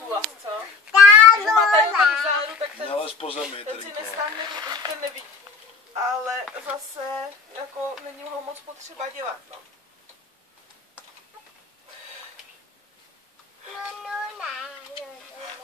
souhlas, co? Že má tady ten vzadu, tak ten si nestáhne, protože ten nevidí. Ale zase jako není ho moc potřeba dělat, no.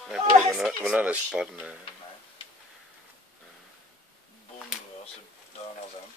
Neboj, ona nespadne. Bundu, jo, si dá na zem.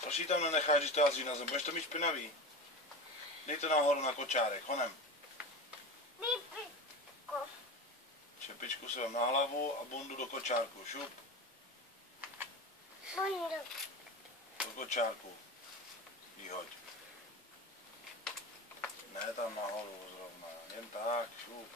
Proč jí tam nenecháš, když to hází na zem? Budeš to mít špinavý. Dejte nahoru na kočárek, honem. Čepičku si vem na hlavu a bundu do kočárku, šup. Do kočárku. Výhoď. Ne tam nahoru zrovna, jen tak, šup.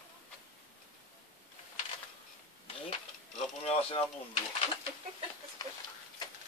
Zapomněla si na bundu.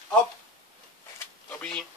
Hop. Dobrý.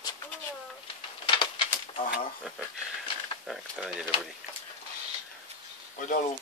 Aha. Tak to není dobrý. Pojď dolů.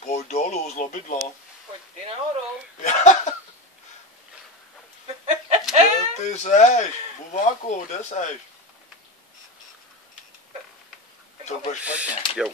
Pojď dolů, zlobidlo. Pojď ty nahoru. Kde ty seš? Buváku, kde seš? To bude špatně. Jo.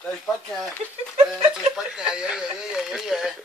To je špatně. To je něco špatně. Je.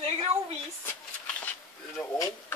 Někdo uvíz.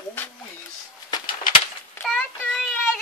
Uvíz. Táto,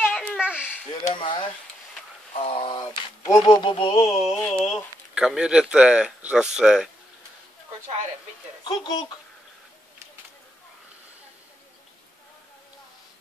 jedeme. Jedeme. A bo. Kam jedete zase? Kočárem, vidíte. Kukuk.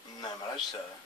Nemreš se.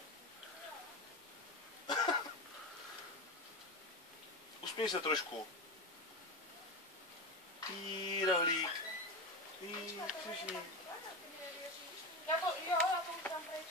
Usměj se trošku. Rohlík. Já to už dám pryč.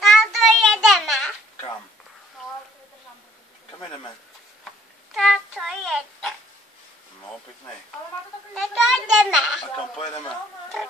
Táto, jedeme. Kam? Kam jdeme? Táto, jedeme. No, pěkný. Táto, jdeme. A kam pojedeme? Tady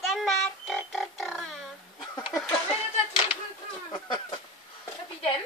jdeme. Dobrý den.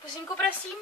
Pusinku, prosím.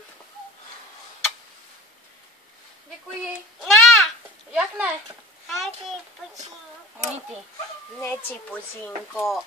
Děkuji. Ne. Jak ne? Hází pučínku. Nechci pusínko.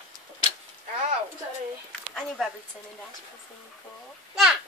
Au. Tady. Ani babičce nedáš pusínko? Ne.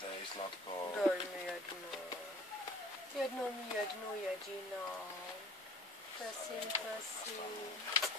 Dej sladko. Daj mi jednu. Jednu jedinou. Prosím.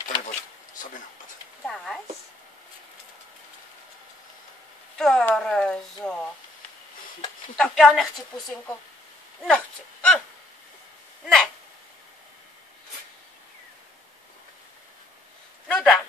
Tady pojď. Sabino, pojď. Dáš? Terezo. Tak já nechci pusínko. Nechci. Ne. No dám.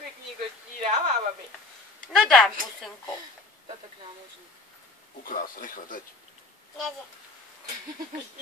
Řekni, kdo ti dává, babi. No dám pusínko. To tak námožný. Ukrás, rychle, teď.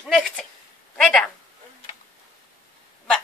Nechci. Nedám. Ba.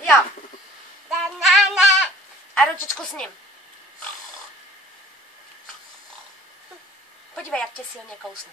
Jo. A ručičku s ním. Podívej, jak tě silně kousne.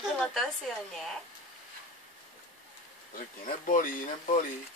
Bylo to silně? Řekni, nebolí.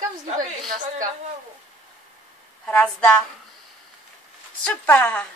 Kam zlíbe gymnastka? Hrazda. Super.